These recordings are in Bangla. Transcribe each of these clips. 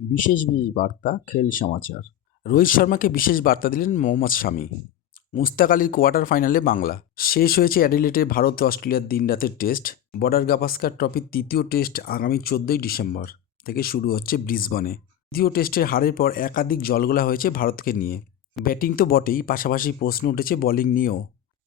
বিশেষ বার্তা খেল সমাচার। রোহিত শর্মাকে বিশেষ বার্তা দিলেন মোহাম্মদ শামি। মুস্তাক আলীর কোয়ার্টার ফাইনালে বাংলা। শেষ হয়েছে অ্যাডিলেডে ভারত অস্ট্রেলিয়ার দিনরাতের টেস্ট। বর্ডার গাভাস্কার ট্রফির তৃতীয় টেস্ট আগামী 14ই ডিসেম্বর থেকে শুরু হচ্ছে ব্রিসবেনে। তৃতীয় টেস্টের হারের পর একাধিক জলগোলা হয়েছে ভারতকে নিয়ে। ব্যাটিং তো বটেই, পাশাপাশি প্রশ্ন উঠেছে বোলিং নিয়েও।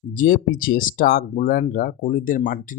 যে পিচে স্টার্ক বোলাররা কোহলিদের মাটি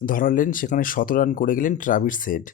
ধরালেন, সেখানে 17 রান করে গেলেন ট্রাভিস হেড।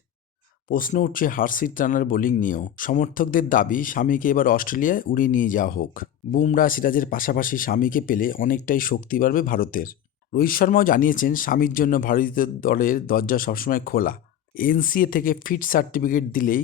প্রশ্ন উঠছে হার্ষিত রানার বোলিং নিয়েও। সমর্থকদের দাবি শামিকে এবার অস্ট্রেলিয়ায় উড়িয়ে নিয়ে যাওয়া হোক। বুমরা সিরাজের পাশাপাশি শামিকে পেলে অনেকটাই শক্তি বাড়বে ভারতের। রোহিত শর্মাও জানিয়েছেন শামির জন্য ভারতীয় দলের দরজা সবসময় খোলা। এনসিএ থেকে ফিট সার্টিফিকেট দিলেই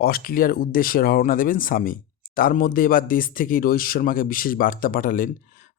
অস্ট্রেলিয়ার উদ্দেশ্যে রওনা দেবেন শামি। তার মধ্যে এবার দেশ থেকেই রোহিত শর্মাকে বিশেষ বার্তা পাঠালেন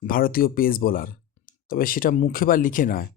ভারতীয় পেস বোলার। তবে সেটা মুখে বা লিখে নয়,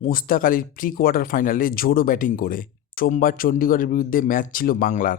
মুস্তাক আলীর প্রি কোয়ার্টার ফাইনালে ঝোড়ো ব্যাটিং করে। সোমবার চণ্ডীগড়ের বিরুদ্ধে ম্যাচ ছিল বাংলার।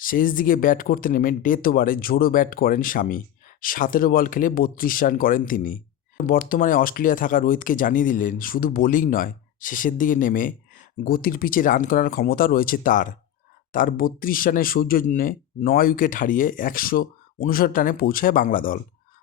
শেষ দিকে ব্যাট করতে নেমে ডেথ ওভারে ঝোড়ো ব্যাট করেন শামি। 17 বল খেলে 32 রান করেন তিনি। বর্তমানে অস্ট্রেলিয়া থাকা রোহিতকে জানিয়ে দিলেন, শুধু বোলিং নয়, শেষের দিকে নেমে গতির পিচে রান করার ক্ষমতা রয়েছে তার। 32 রানের সৌজন্যে 9 উইকেট হারিয়ে 159 রানে পৌঁছায় বাংলা দল।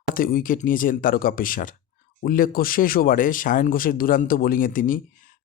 হাতে উইকেট নিয়েছেন তারকা পেসার। উল্লেখ্য, শেষ ওভারে সায়ন ঘোষের দুর্দান্ত বোলিংয়ে তিনি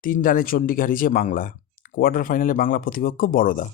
3 রানে চণ্ডীকে হারিয়েছে বাংলা। কোয়ার্টার ফাইনালে বাংলা প্রতিপক্ষ বরোদা।